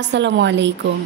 আসসালামু আলাইকুম।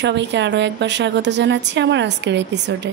সবাইকে আরও একবার স্বাগত জানাচ্ছি আমার আজকের এপিসোডে।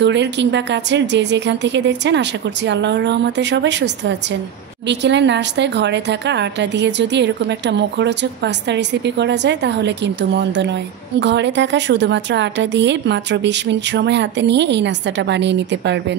দূরের কিংবা কাছের যে যেখান থেকে দেখছেন, আশা করছি আল্লাহর রহমতে সবাই সুস্থ আছেন। বিকেলের নাস্তায় ঘরে থাকা আটা দিয়ে যদি এরকম একটা মুখরোচক পাস্তা রেসিপি করা যায় তাহলে কিন্তু মন্দ নয়। ঘরে থাকা শুধুমাত্র আটা দিয়ে মাত্র 20 মিনিট সময় হাতে নিয়ে এই নাস্তাটা বানিয়ে নিতে পারবেন।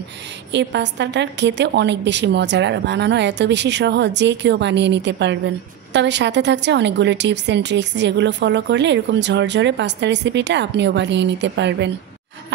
এই পাস্তাটা খেতে অনেক বেশি মজার আর বানানো এত বেশি সহজ যে কেউ বানিয়ে নিতে পারবেন। তবে সাথে থাকছে অনেকগুলো টিপস অ্যান্ড ট্রিক্স, যেগুলো ফলো করলে এরকম ঝরঝরে পাস্তা রেসিপিটা আপনিও বানিয়ে নিতে পারবেন।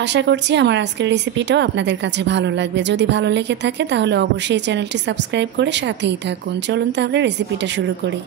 আশা করছি আমার আজকের রেসিপিটাও আপনাদের কাছে ভালো লাগবে। যদি ভালো লেগে থাকে তাহলে অবশ্যই চ্যানেলটি সাবস্ক্রাইব করে সাথেই থাকুন। চলুন তাহলে রেসিপিটা শুরু করি।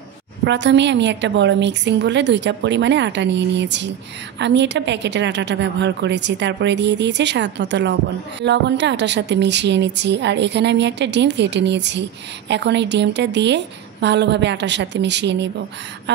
প্রথমে আমি একটা বড় মিক্সিং বলে 2 কাপ পরিমাণে আটা নিয়ে নিয়েছি। আমি এটা প্যাকেটের আটাটা ব্যবহার করেছি। তারপরে দিয়ে দিয়েছি স্বাদ মতো লবণ। লবণটা আটার সাথে মিশিয়ে নিচ্ছি। আর এখানে আমি একটা ডিম ফেটে নিয়েছি। এখন এই ডিমটা দিয়ে ভালোভাবে আটার সাথে মিশিয়ে নেব।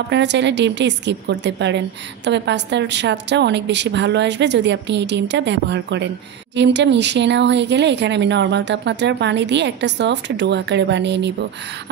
আপনারা চাইলে ডিমটা স্কিপ করতে পারেন, তবে পাস্তার স্বাদটা অনেক বেশি ভালো আসবে যদি আপনি এই ডিমটা ব্যবহার করেন। ডিমটা মিশিয়ে নেওয়া হয়ে গেলে এখানে আমি নর্মাল তাপমাত্রার পানি দিয়ে একটা সফট ডো আকারে বানিয়ে নিব।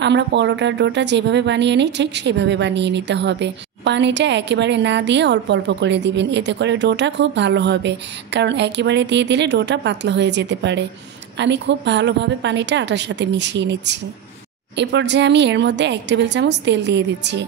আমরা পরোটার ডোটা যেভাবে বানিয়ে নিই ঠিক সেইভাবে বানিয়ে নিতে হবে। পানিটা একেবারে না দিয়ে অল্প অল্প করে দিবেন, এতে করে ডোটা খুব ভালো হবে। কারণ একেবারে দিয়ে দিলে ডোটা পাতলা হয়ে যেতে পারে। আমি খুব ভালোভাবে পানিটা আটার সাথে মিশিয়ে নিচ্ছি। এই পর্যায়ে আমি এর মধ্যে 1 টেবিল চামচ তেল দিয়ে দিচ্ছি।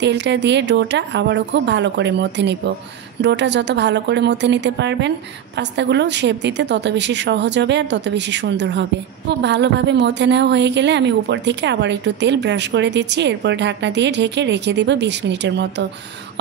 তেলটা দিয়ে ডোটা আবারও খুব ভালো করে মথে নিব। ডোটা যত ভালো করে মথে নিতে পারবেন, পাস্তাগুলো শেপ দিতে তত বেশি সহজ হবে আর তত বেশি সুন্দর হবে। খুব ভালোভাবে মথে নেওয়া হয়ে গেলে আমি উপর থেকে আবার একটু তেল ব্রাশ করে দিচ্ছি। এরপর ঢাকনা দিয়ে ঢেকে রেখে দেব 20 মিনিটের মতো।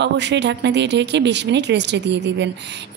অবশ্যই ঢাকনা দিয়ে ঢেকে 20 মিনিট রেস্টে দিয়ে দিবেন,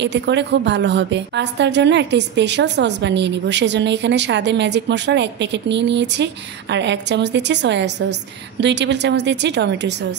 এতে করে খুব ভালো হবে। পাস্তার জন্য একটা স্পেশাল সস বানিয়ে নিব। সেজন্য এখানে স্বাদে ম্যাজিক মশলার 1 প্যাকেট নিয়ে নিয়েছি। আর 1 চামচ দিচ্ছি সয়া সস, 2 টেবিল চামচ দিচ্ছি টমেটো সস।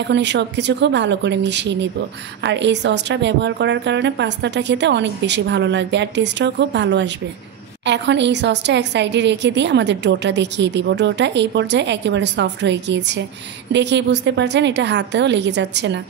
এখন এই সব কিছু খুব ভালো করে মিশিয়ে নিব। আর এই সসটা ব্যবহার করার কারণে পাস্তাটা খেতে অনেক বেশি ভালো লাগবে আর টেস্টটাও খুব ভালো আসবে। এখন এই সসটা এক সাইডে রেখে দিয়ে আমাদের ডোটা দেখিয়ে দিব। ডোটা এই পর্যায়ে একেবারে সফট হয়ে গিয়েছে, দেখেই বুঝতে পারছেন এটা হাতেও লেগে যাচ্ছে না।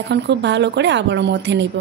এখন খুব ভালো করে আবারও মধ্যে নিব।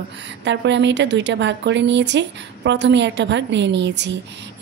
তারপরে আমি এটা 2টা ভাগ করে নিয়েছি। প্রথমে একটা ভাগ নিয়ে নিয়েছি।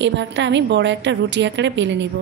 এই ভাগটা আমি বড় একটা রুটি আকারে বেলে নিব।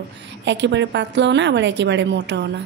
একেবারে পাতলাও না আবার একেবারে মোটাও না।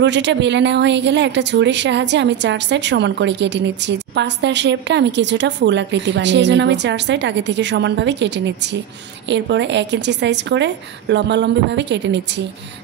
রুটিটা বেলে নেওয়া হয়ে গেলে একটা ছুরির সাহায্যে আমি 4 সাইড সমান করে কেটে নিচ্ছি। পাস্তার শেপটা আমি কিছুটা ফুল আকৃতি বানিয়ে নিব, সেজন্য আমি 4 সাইড আগে থেকে সমানভাবে কেটে নিচ্ছি। এরপরে 1 ইঞ্চি সাইজ করে লম্বালম্বিভাবে কেটে নিচ্ছি।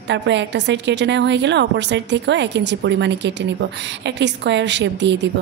তারপরে একটা সাইড কেটে নেওয়া হয়ে গেলে অপর সাইড থেকেও 1 ইঞ্চি পরিমাণে কেটে নিব। একটা স্কোয়ার শেপ দিয়ে দিব।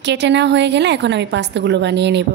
কেটে নেওয়া হয়ে গেলে এখন আমি পাস্তাগুলো বানিয়ে নেব।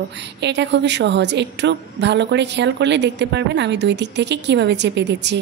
এটা খুবই সহজ, একটু ভালো করে খেয়াল করলে দেখতে পারবেন আমি 2 দিক থেকে কিভাবে চেপে দিচ্ছি।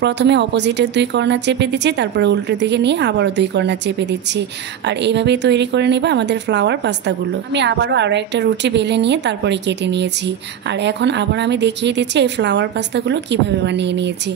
প্রথমে অপোজিটের 2 কর্নার চেপে দিচ্ছি, তারপরে উল্টো দিকে নিয়ে আবারও 2 কর্নার চেপে দিচ্ছি। আর এইভাবেই তৈরি করে নেব আমাদের ফ্লাওয়ার পাস্তাগুলো। আমি আরও একটা রুটি বেলে নিয়ে তারপরে কেটে নিয়েছি। আর এখন আবার আমি দেখিয়ে দিচ্ছি এই ফ্লাওয়ার পাস্তাগুলো কিভাবে বানিয়ে নিয়েছি।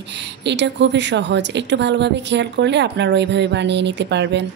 এটা খুবই সহজ, একটু ভালোভাবে খেয়াল করলে আপনারা ওইভাবে বানিয়ে নিতে পারবেন।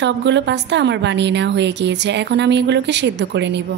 সবগুলো পাস্তা আমার বানিয়ে নেওয়া হয়ে গিয়েছে। এখন আমি এগুলোকে সিদ্ধ করে নিব।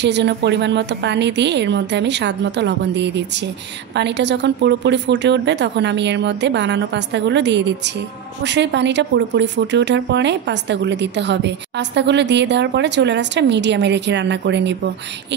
সেজন্য পরিমাণ মতো পানি দিয়ে এর মধ্যে আমি স্বাদ মতো লবণ দিয়ে দিচ্ছি। পানিটা যখন পুরোপুরি ফুটে উঠবে তখন আমি এর মধ্যে বানানো পাস্তাগুলো দিয়ে দিচ্ছি। অবশ্যই পানিটা পুরোপুরি ফুটে ওঠার পরে পাস্তাগুলো দিতে হবে। পাস্তাগুলো দিয়ে দেওয়ার পরে চুলার আঁচটা মিডিয়ামে রেখে রান্না করে নিব।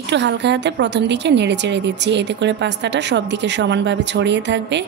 একটু হালকা হাতে প্রথম দিকে নেড়ে চেড়ে দিচ্ছি, এতে করে পাস্তাটা সব দিকে সমানভাবে ছড়িয়ে থাকবে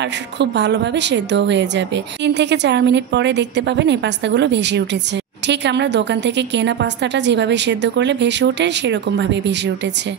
আর খুব ভালোভাবে সেদ্ধ হয়ে যাবে। 3 থেকে 4 মিনিট পরে দেখতে পাবেন এই পাস্তাগুলো ভেসে উঠেছে। ঠিক আমরা দোকান থেকে কেনা পাস্তাটা যেভাবে সেদ্ধ করলে ভেসে ওঠে সেরকমভাবে ভেসে উঠেছে।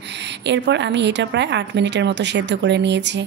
এরপর আমি এটা প্রায় 8 মিনিটের মতো সেদ্ধ করে নিয়েছি।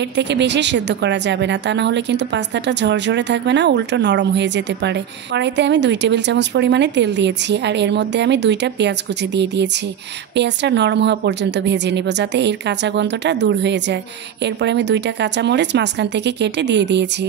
এর থেকে বেশি সেদ্ধ করা যাবে না, তা না হলে কিন্তু পাস্তাটা ঝরঝরে থাকবে না, উল্টো নরম হয়ে যেতে পারে। কড়াইতে আমি 2 টেবিল চামচ পরিমাণে তেল দিয়েছি আর এর মধ্যে আমি 2টা পেঁয়াজ কুচি দিয়ে দিয়েছি। পেঁয়াজটা নরম হওয়া পর্যন্ত ভেজে নিব যাতে এর কাঁচা গন্ধটা দূর হয়ে যায়। এরপর আমি 2টা কাঁচামরিচ মাঝখান থেকে কেটে দিয়ে দিয়েছি।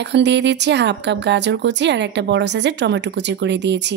এখন দিয়ে দিচ্ছি হাফ কাপ গাজর কুচি আর একটা বড় সাইজের টমেটো কুচি করে দিয়েছি।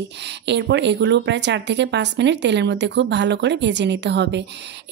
এরপর এগুলো প্রায় 4 থেকে 5 মিনিট তেলের মধ্যে খুব ভালো করে ভেজে নিতে হবে।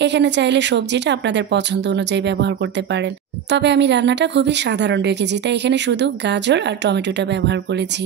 এখানে চাইলে সবজিটা আপনাদের পছন্দ অনুযায়ী ব্যবহার করতে পারেন, তবে আমি রান্নাটা খুবই সাধারণ রেখেছি তাই এখানে শুধু গাজর আর টমেটোটা ব্যবহার করেছি।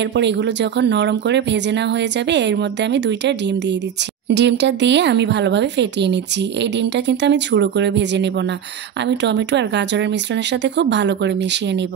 এরপর এগুলো যখন নরম করে ভেজে নেওয়া হয়ে যাবে এর মধ্যে আমি 2টা ডিম দিয়ে দিচ্ছি। ডিমটা দিয়ে আমি ভালোভাবে ফেটিয়ে নিচ্ছি। এই ডিমটা কিন্তু আমি ঝুড়ো করে ভেজে নেব না, আমি টমেটো আর গাজরের মিশ্রণের সাথে খুব ভালো করে মিশিয়ে নেব।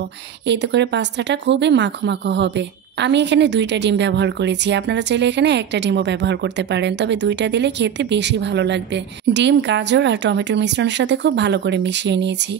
এতে করে পাস্তাটা খুবই মাখো মাখো হবে। আমি এখানে 2টা ডিম ব্যবহার করেছি, আপনারা চাইলে এখানে একটা ডিমও ব্যবহার করতে পারেন, তবে 2টা দিলে খেতে বেশি ভালো লাগবে। ডিম, গাজর আর টমেটোর মিশ্রণের সাথে খুব ভালো করে মিশিয়ে নিয়েছি।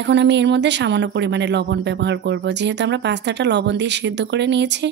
এখন আমি এর মধ্যে সামান্য পরিমাণে লবণ ব্যবহার করব। যেহেতু আমরা পাস্তাটা লবণ দিয়ে সিদ্ধ করে নিয়েছি,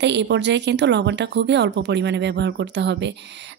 তাই এ পর্যায়ে কিন্তু লবণটা খুবই অল্প পরিমাণে ব্যবহার করতে হবে।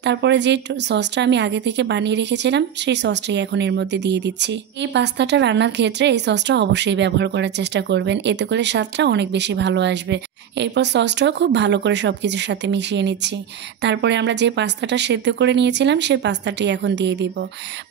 তারপরে যে সসটা আমি আগে থেকে বানিয়ে রেখেছিলাম, সেই সসটাই এখন এর মধ্যে দিয়ে দিচ্ছি। এই পাস্তাটা রান্নার ক্ষেত্রে এই সসটা অবশ্যই ব্যবহার করার চেষ্টা করবেন, এতে করে স্বাদটা অনেক বেশি ভালো আসবে। এরপর সসটাও খুব ভালো করে সব কিছুর সাথে মিশিয়ে নিচ্ছি। তারপরে আমরা যে পাস্তাটা সেদ্ধ করে নিয়েছিলাম সেই পাস্তাটি এখন দিয়ে দিব।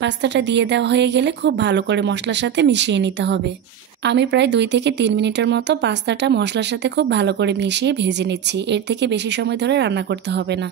পাস্তাটা দিয়ে দেওয়া হয়ে গেলে খুব ভালো করে মশলার সাথে মিশিয়ে নিতে হবে। আমি প্রায় 2 থেকে 3 মিনিটের মতো পাস্তাটা মশলার সাথে খুব ভালো করে মিশিয়ে ভেজে নিচ্ছি। এর থেকে বেশি সময় ধরে রান্না করতে হবে না,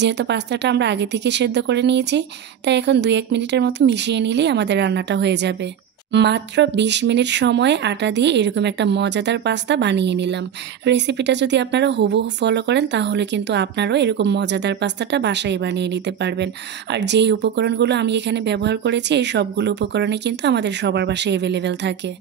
যেহেতু পাস্তাটা আমরা আগে থেকে সেদ্ধ করে নিয়েছি, তাই এখন 2-1 মিনিটের মতো মিশিয়ে নিলেই আমাদের রান্নাটা হয়ে যাবে। মাত্র 20 মিনিট সময়ে আটা দিয়ে এরকম একটা মজাদার পাস্তা বানিয়ে নিলাম। রেসিপিটা যদি আপনারা হুবহু ফলো করেন তাহলে কিন্তু আপনারাও এরকম মজাদার পাস্তাটা বাসায় বানিয়ে নিতে পারবেন। আর যেই উপকরণগুলো আমি এখানে ব্যবহার করেছি, এই সবগুলো উপকরণই কিন্তু আমাদের সবার বাসায় অ্যাভেলেবেল থাকে।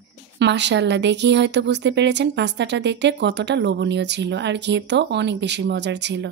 মাশাআল্লাহ, দেখেই হয়তো বুঝতে পেরেছেন পাস্তাটা দেখতে কতটা লোভনীয় ছিল আর খেতেও অনেক বেশি মজার ছিল।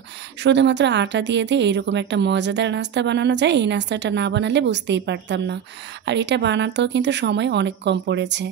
শুধুমাত্র আটা দিয়ে এইরকম একটা মজাদার নাস্তা বানানো যায়, এই নাস্তাটা না বানালে বুঝতেই পারতাম না। আর এটা বানাতেও কিন্তু সময় অনেক কম পড়েছে।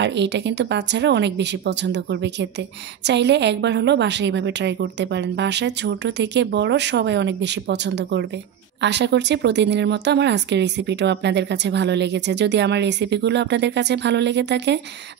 আর এটা কিন্তু বাচ্চারা অনেক বেশি পছন্দ করবে খেতে। চাইলে একবার হলেও বাসায় এইভাবে ট্রাই করতে পারেন। বাসায় ছোট থেকে বড় সবাই অনেক বেশি পছন্দ করবে। আশা করছি প্রতিদিনের মতো আমার আজকের রেসিপিটাও আপনাদের কাছে ভালো লেগেছে। যদি আমার রেসিপিগুলো আপনাদের কাছে ভালো লেগে থাকে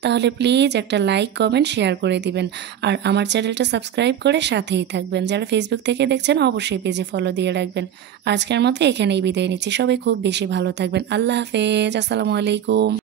তাহলে প্লিজ একটা লাইক, কমেন্ট, শেয়ার করে দিবেন। আর আমার চ্যানেলটা সাবস্ক্রাইব করে সাথেই থাকবেন। যারা ফেসবুক থেকে দেখছেন অবশ্যই পেজে ফলো দিয়ে রাখবেন। আজকের মতো এখানেই বিদায় নিচ্ছি। সবাই খুব বেশি ভালো থাকবেন। আল্লাহ হাফেজ। আসসালামু আলাইকুম।